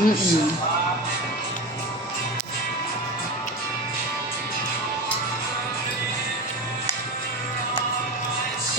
Mm-mm.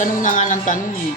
Tanong na nga ng tanong eh.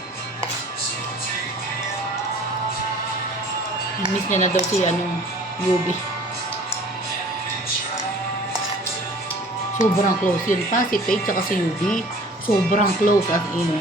Miss niya na daw si Yubi. Sobrang close yun pa. Si Paige tsaka si Yubi. Sobrang close as in.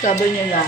Sabi nila,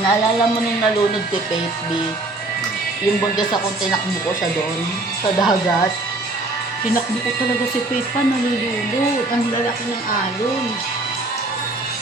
naalala mo nung nalunod si Paige B? Yung buntis akong tinakbo ko siya doon, sa dagat. Tinakbo ko talaga si Paige pa, nalulunod. Ang lalaki ng alon.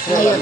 Ngayon,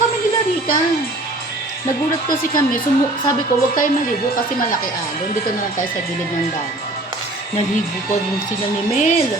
kami nila Rika. Nagulat kasi kami, sabi ko, huwag tayo maligo kasi malaki alon. Dito na lang tayo sa gilid ng dagat. Naligo pa din sila ni Mel.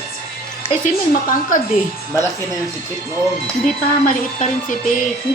Eh si Mel matangkad eh. Malaki na yung sipit noon. Hindi pa, maliit pa rin si Paige.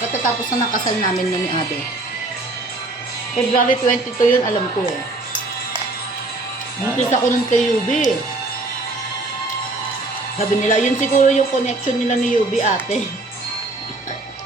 Katatapos na ng kasal namin ni Abe. February 22 yun, alam ko eh. Buntis ako nun kay Yubi. Sabi nila, yun siguro yung connection nila ni Yubi ate.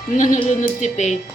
Nung nalunod si Paige,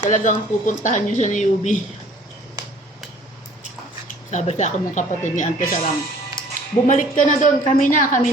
talagang pupuntahan niyo siya ni Yubi. Sabi sa ako ng kapatid ni Ante Sarang, bumalik ka na doon, kami na. 3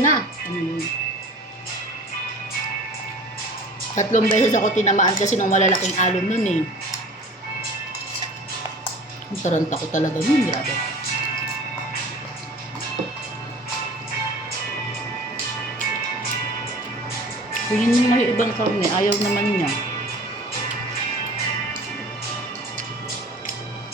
beses ako tinamaan kasi ng malalaking alon nun eh. Ang taranta ko talaga nun, grabe. Tingin mo may ibang karne, ayaw naman niya.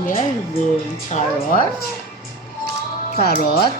Very good. Carrot.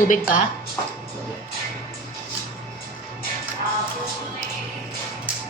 Tubig pa?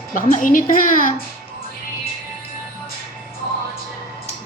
Baka mainit ha.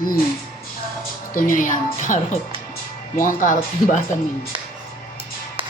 Gusto niya yan. Carrot. Mukhang carrot yung basang yun.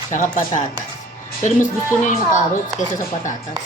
Saka patatas. Pero mas gusto niya yung carrots kaysa sa patatas.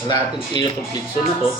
Wala ating iyo itong pizza na to.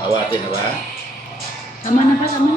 Awatin na ba? Tama na ba? Ano?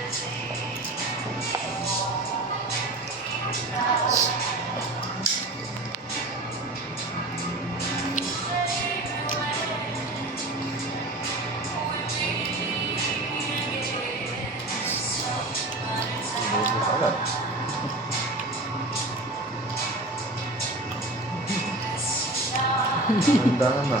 Handa na.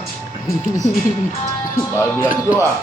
Bahagian ko ah.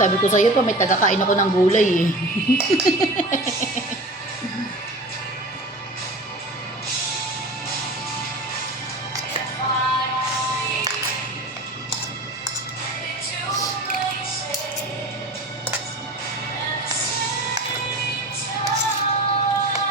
Sabi ko sa iyo pa, may tagakain ako ng gulay eh.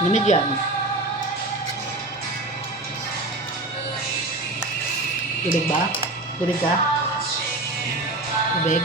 Lamig yan. Tubig ba? Tubig ka? Tubig?